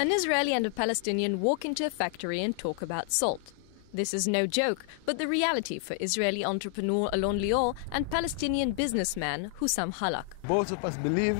An Israeli and a Palestinian walk into a factory and talk about salt. This is no joke, but the reality for Israeli entrepreneur Alon Lior and Palestinian businessman Hussam Halak. Both of us believe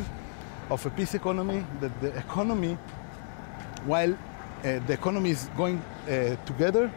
of a peace economy, that the economy, while the economy is going together,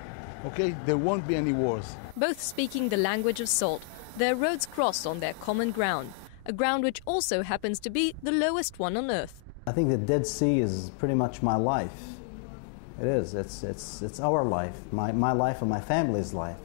there won't be any wars. Both speaking the language of salt, their roads cross on their common ground, a ground which also happens to be the lowest one on earth. I think the Dead Sea is pretty much my life. It is. It's our life, my life and my family's life.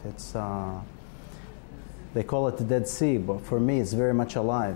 They call it the Dead Sea, but for me it's very much alive.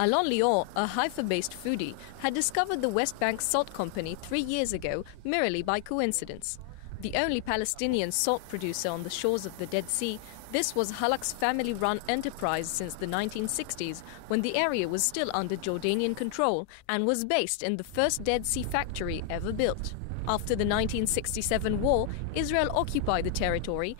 Alon Lior, a Haifa-based foodie, had discovered the West Bank Salt Company 3 years ago merely by coincidence. The only Palestinian salt producer on the shores of the Dead Sea, this was Halak's family-run enterprise since the 1960s, when the area was still under Jordanian control and was based in the first Dead Sea factory ever built. After the 1967 war, Israel occupied the territory,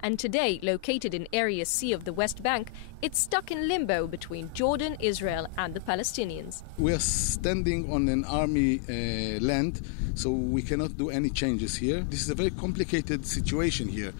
and today, located in Area C of the West Bank, it's stuck in limbo between Jordan, Israel and the Palestinians. We are standing on an army land, so we cannot do any changes here. This is a very complicated situation here.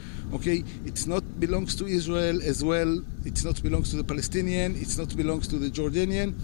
It's not belongs to Israel as well, it's not belongs to the Palestinian, it's not belongs to the Jordanian.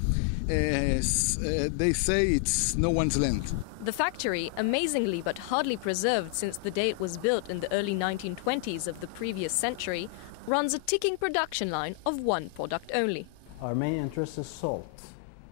They say it's no one's land. The factory, amazingly but hardly preserved since the day it was built in the early 1920s of the previous century, runs a ticking production line of one product only. Our main interest is salt.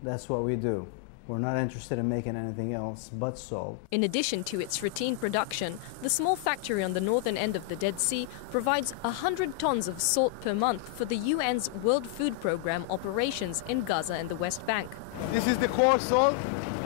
That's what we do. We're not interested in making anything else but salt. In addition to its routine production, the small factory on the northern end of the Dead Sea provides 100 tons of salt per month for the UN's World Food Programme operations in Gaza and the West Bank. This is the coarse salt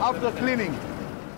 after cleaning.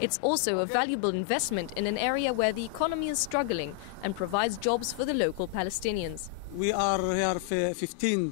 It's also a valuable investment in an area where the economy is struggling and provides jobs for the local Palestinians. We are here 15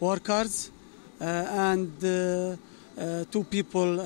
workers and 2 people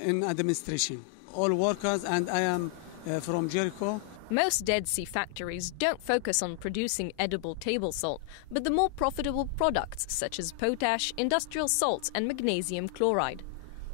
in administration. All workers, and I am from Jericho. Most Dead Sea factories don't focus on producing edible table salt, but the more profitable products such as potash, industrial salts and magnesium chloride.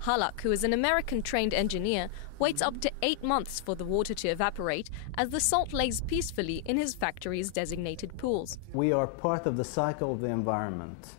Halak, who is an American-trained engineer, waits up to 8 months for the water to evaporate as the salt lays peacefully in his factory's designated pools. We are part of the cycle of the environment.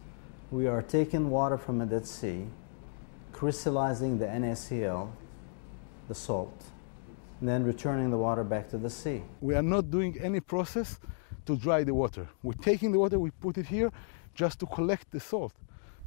We are taking water from the Dead Sea, crystallizing the NaCl, the salt, and then returning the water back to the sea. We are not doing any process to dry the water. We're taking the water, we put it here just to collect the salt.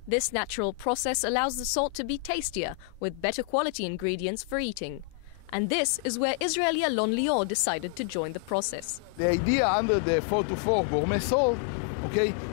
This natural process allows the salt to be tastier, with better quality ingredients for eating. And this is where Israeli Alon Lior decided to join the process. The idea under the 424 gourmet salt,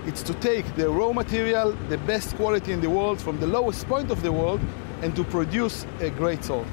it's to take the raw material, the best quality in the world, from the lowest point of the world, and to produce a great salt.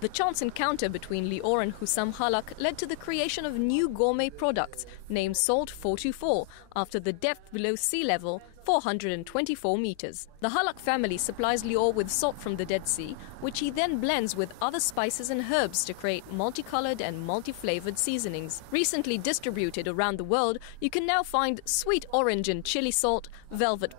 The chance encounter between Lior and Hussam Halak led to the creation of new gourmet products named Salt 424 after the depth below sea level, 424 meters. The Halak family supplies Lior with salt from the Dead Sea, which he then blends with other spices and herbs to create multicolored and multi-flavored seasonings. Recently distributed around the world, you can now find sweet orange and chili salt, velvet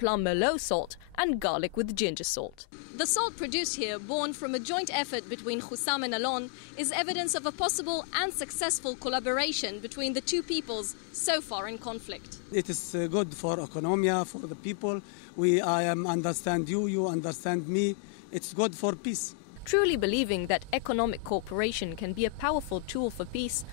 plum merlot salt, and garlic with ginger salt. The salt produced here, born from a joint effort between Hussam and Alon, is evidence of a possible and successful collaboration between the two peoples so far in conflict. It is good for economy, for the people. I understand you, you understand me. It's good for peace. Truly believing that economic cooperation can be a powerful tool for peace,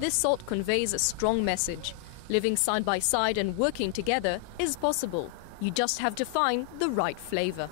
this salt conveys a strong message. Living side by side and working together is possible. You just have to find the right flavor.